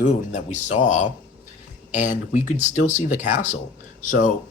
lagoon that we saw, and we could still see the castle. So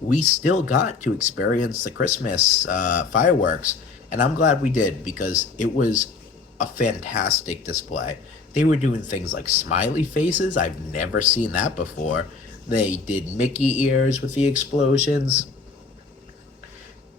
we still got to experience the Christmas fireworks, and I'm glad we did because it was a fantastic display. They were doing things like smiley faces. I've never seen that before. They did Mickey ears with the explosions.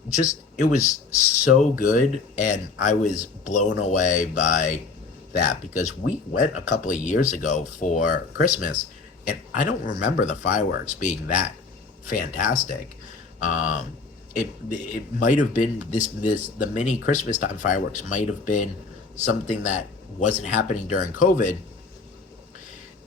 Just, it was so good, and I was blown away by that because we went a couple of years ago for Christmas, and I don't remember the fireworks being that fantastic. It might have been this the mini Christmas time fireworks might have been something that wasn't happening during COVID,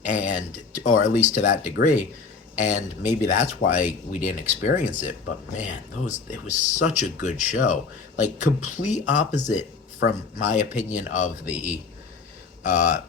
and or at least to that degree, and maybe that's why we didn't experience it. But man, those it was such a good show. Like, complete opposite from my opinion of the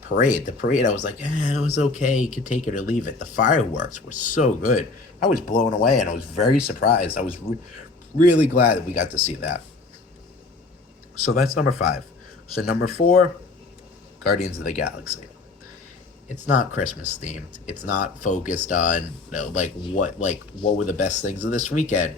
parade. The parade, I was like, it was okay, you could take it or leave it. The fireworks were so good. I was blown away, and I was very surprised. I was really glad that we got to see that. So that's number five. So number four, Guardians of the Galaxy. It's not Christmas themed. It's not focused on, what were the best things of this weekend.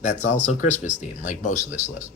That's also Christmas themed, like most of this list.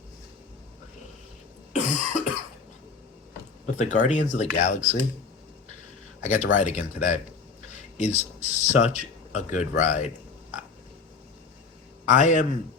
But the Guardians of the Galaxy, I got to ride again today, is such a good ride. I am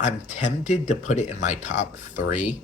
I'm tempted to put it in my top three,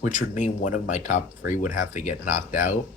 which would mean one of my top three would have to get knocked out.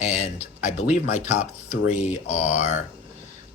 And I believe my top three are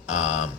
um,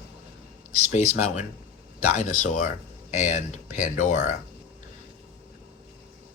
Space Mountain, Dinosaur, and Pandora.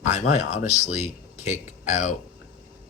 I might honestly kick out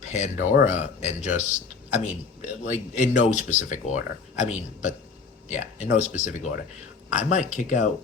Pandora and just, I mean, like, in no specific order. I mean, but yeah, in no specific order. I might kick out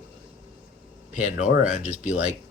Pandora and just be like,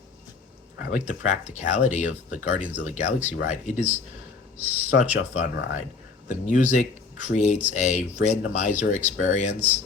I like the practicality of the Guardians of the Galaxy ride. It is such a fun ride. The music creates a randomizer experience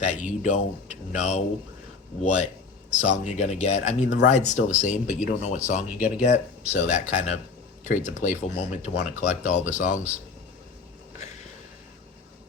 that you don't know what song you're gonna get. I mean, the ride's still the same, but you don't know what song you're gonna get, so that kind of creates a playful moment to want to collect all the songs.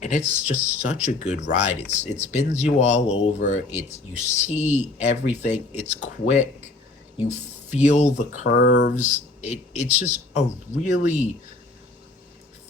And it's just such a good ride. It spins you all over. It's you see everything. It's quick. You feel the curves. It's just a really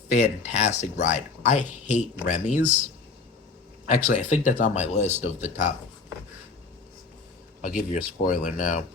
fantastic ride. I hate Remy's. Actually, I think that's on my list of the top. I'll give you a spoiler now.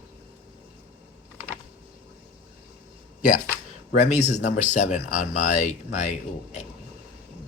Yeah, Remy's is number seven on my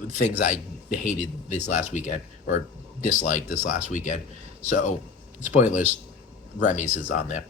things I hated this last weekend or disliked this last weekend. So, spoilers, Remy's is on there.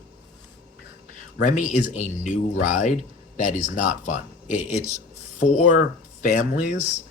Remy is a new ride that is not fun. It's for families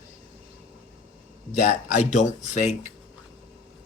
that I don't think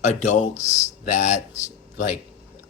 adults that like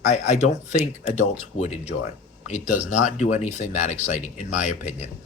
I don't think adults would enjoy. It does not do anything that exciting, in my opinion.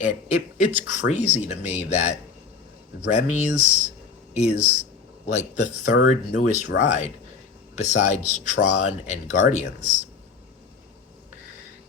And it's crazy to me that Remy's is like the third newest ride besides Tron and Guardians.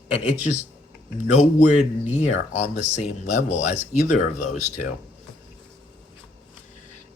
And it's just nowhere near on the same level as either of those two.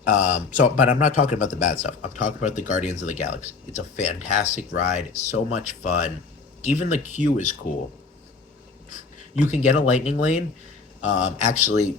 But I'm not talking about the bad stuff. I'm talking about the Guardians of the Galaxy. It's a fantastic ride. It's so much fun. Even the queue is cool. You can get a lightning lane. Actually,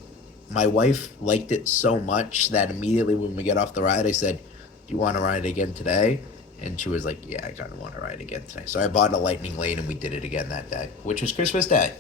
my wife liked it so much that immediately when we get off the ride, I said, "Do you want to ride again today?" And she was like, "Yeah, I kind of want to ride again today." So I bought a lightning lane and we did it again that day, which was Christmas Day.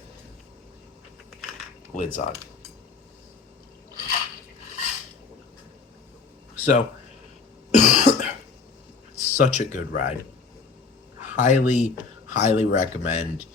Lids on. So, such a good ride. Highly, highly recommend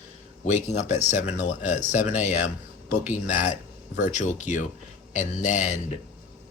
waking up at 7 a.m., booking that virtual queue, and then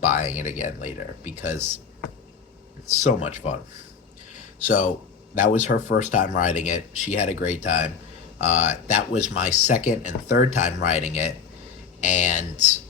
buying it again later because it's so much fun. So, that was her first time riding it. She had a great time. That was my second and third time riding it. And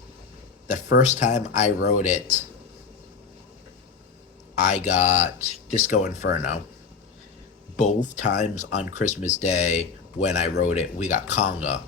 the first time I rode it, I got Disco Inferno. Both times on Christmas Day when I rode it, we got Conga.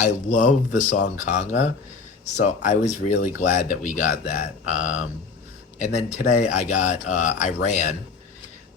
I love the song Conga, so I was really glad that we got that. And then today I got Iran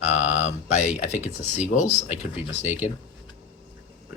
by, I think it's the Seagulls. I could be mistaken.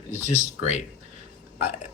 It's just great.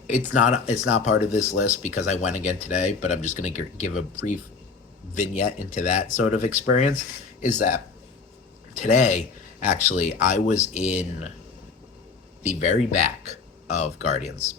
It's not part of this list because I went again today, but I'm just gonna give a brief vignette into that sort of experience. Is that today actually I was in the very back of Guardians,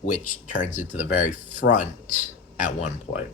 which turns into the very front at one point,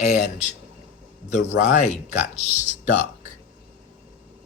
and the ride got stuck,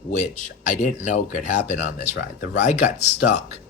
which I didn't know could happen on this ride. The ride got stuck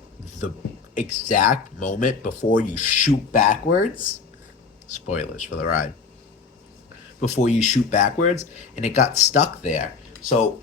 the exact moment before you shoot backwards. Spoilers for the ride. Before you shoot backwards, and it got stuck there. So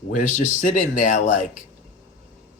we're just sitting there like,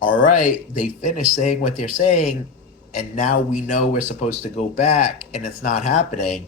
all right, they finished saying what they're saying, and now we know we're supposed to go back, and it's not happening.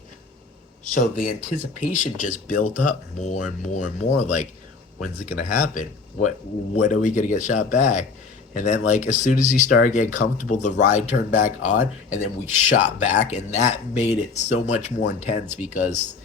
So the anticipation just built up more and more and more. Like, when's it gonna happen? When are we gonna get shot back? And then, like, as soon as you started getting comfortable, the ride turned back on, and then we shot back, and that made it so much more intense because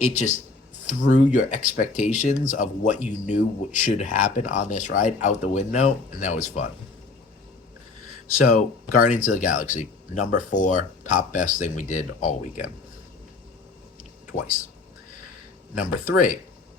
it just threw your expectations of what you knew should happen on this ride out the window, and that was fun. So, Guardians of the Galaxy, number 4, top best thing we did all weekend. Twice. Number 3,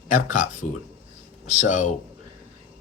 Epcot food. So,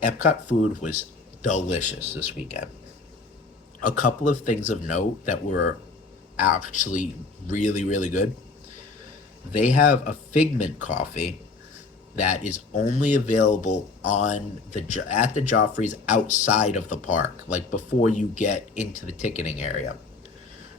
Epcot food was delicious this weekend. A couple of things of note that were actually really, really good. They have a Figment coffee that is only available on at the Joffrey's outside of the park, like before you get into the ticketing area.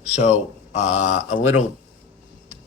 So a little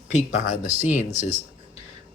peek behind the scenes is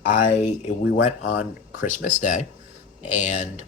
we went on Christmas Day, and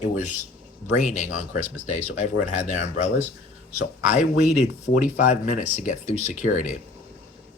it was raining on Christmas Day, so everyone had their umbrellas. So I waited 45 minutes to get through security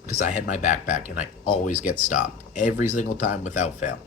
because I had my backpack and I always get stopped every single time without fail.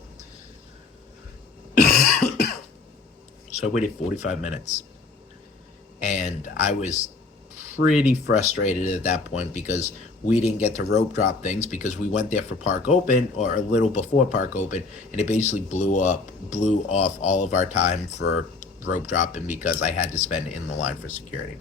So I waited 45 minutes, and I was pretty frustrated at that point because we didn't get to rope drop things because we went there for park open or a little before park open, and it basically blew off all of our time for rope dropping because I had to spend it in the line for security.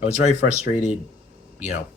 I was very frustrated, you know,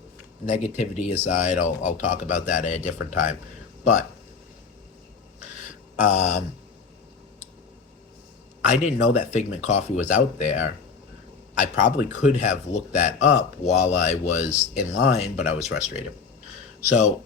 negativity aside. I'll talk about that at a different time, but I didn't know that Figment coffee was out there. I probably could have looked that up while I was in line, but I was frustrated. So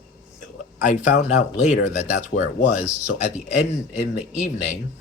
I found out later that that's where it was. So at the end, in the evening,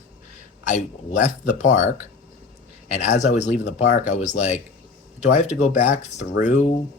I left the park, and as I was leaving the park, I was like, do I have to go back through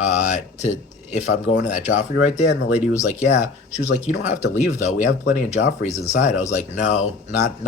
to if I'm going to that Joffrey right there? And the lady was like, yeah. She was like, you don't have to leave though. We have plenty of Joffreys inside. I was like, no, not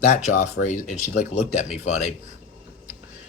that Joffrey. And she like looked at me funny.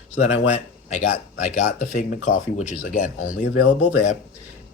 So then I went. I got the Figment coffee, which is again only available there,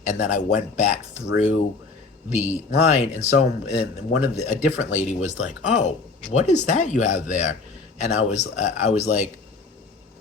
and then I went back through the line, and a different lady was like, "Oh, what is that you have there?" And I was like,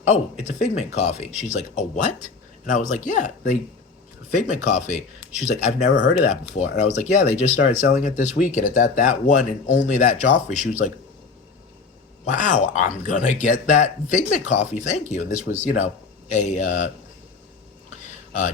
"Oh, it's a Figment coffee." She's like, "A what?" And I was like, "Yeah, they Figment coffee." She was like, "I've never heard of that before." And I was like, "Yeah, they just started selling it this week, and it's at that one and only that Joffrey." She was like, wow, I'm gonna get that Figment coffee. Thank you. And this was, a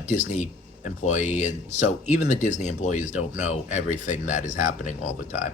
Disney employee, and so even the Disney employees don't know everything that is happening all the time.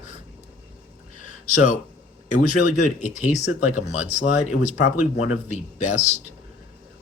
So it was really good. It tasted like a mudslide. It was probably one of the best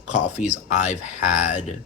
coffees I've had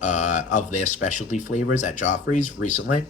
of their specialty flavors at Joffrey's recently.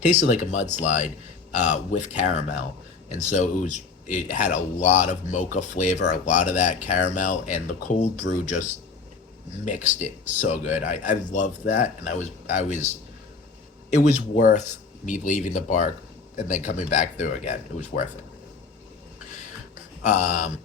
Tasted like a mudslide with caramel, and so it had a lot of mocha flavor, a lot of that caramel, and the cold brew just mixed it so good. I loved that, and it was worth me leaving the park and then coming back through again. It was worth it. And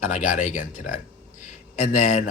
I got it again today. And then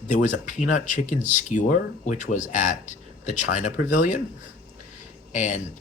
there was a peanut chicken skewer, which was at the China Pavilion, and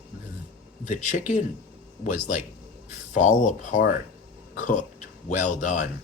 the chicken was like fall apart cooked, well done.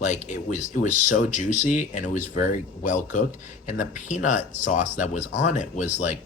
Like it was so juicy and it was very well cooked. And the peanut sauce that was on it was like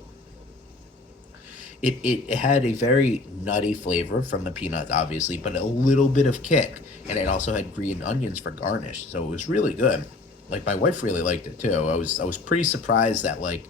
it had a very nutty flavor from the peanuts, obviously, but a little bit of kick. And it also had green onions for garnish, so it was really good. Like my wife really liked it too. I was pretty surprised that like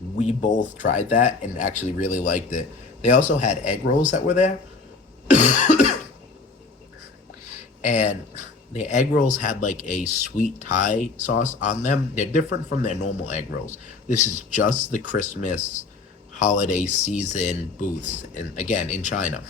we both tried that and actually really liked it. They also had egg rolls that were there, and the egg rolls had like a sweet Thai sauce on them. They're different from their normal egg rolls. This is just the Christmas holiday season booths, and again in China,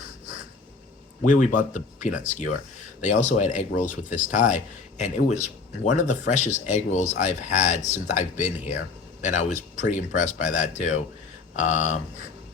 where we bought the peanut skewer. They also had egg rolls with this Thai, and it was one of the freshest egg rolls I've had since I've been here, and I was pretty impressed by that too. Um,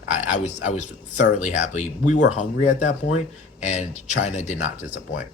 I was thoroughly happy. We were hungry at that point, and China did not disappoint.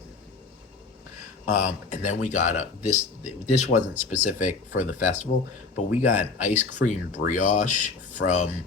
And then we got a this this wasn't specific for the festival, but we got an ice cream brioche from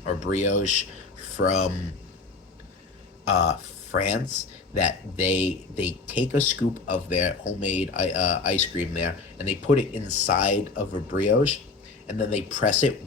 France, that they take a scoop of their homemade ice cream there and they put it inside of a brioche, and then they press it.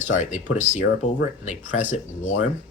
Sorry, they put a syrup over it and they press it warm.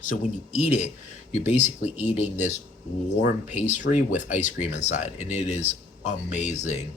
So when you eat it, you're basically eating this warm pastry with ice cream inside, and it is amazing.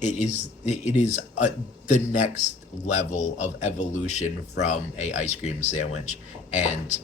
It is the next level of evolution from a ice cream sandwich, and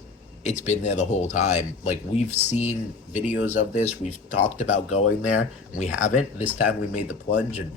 it's been there the whole time. Like we've seen videos of this, we've talked about going there, and we haven't. This time we made the plunge, and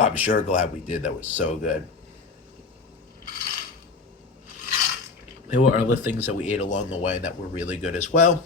I'm sure glad we did. That was so good. There were other things that we ate along the way that were really good as well.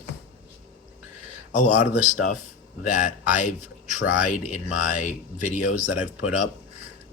A lot of the stuff that I've tried in my videos that I've put up,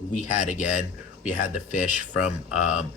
we had again. We had the fish from UK,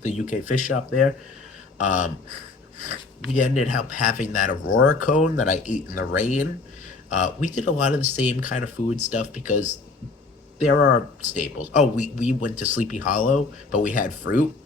the UK fish shop there. Um, we ended up having that Aurora cone that I ate in the rain. We did a lot of the same kind of food stuff because there are staples. Oh, we went to Sleepy Hollow, but we had fruit.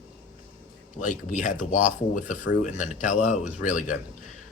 Like we had the waffle with the fruit and the Nutella. It was really good.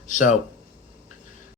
So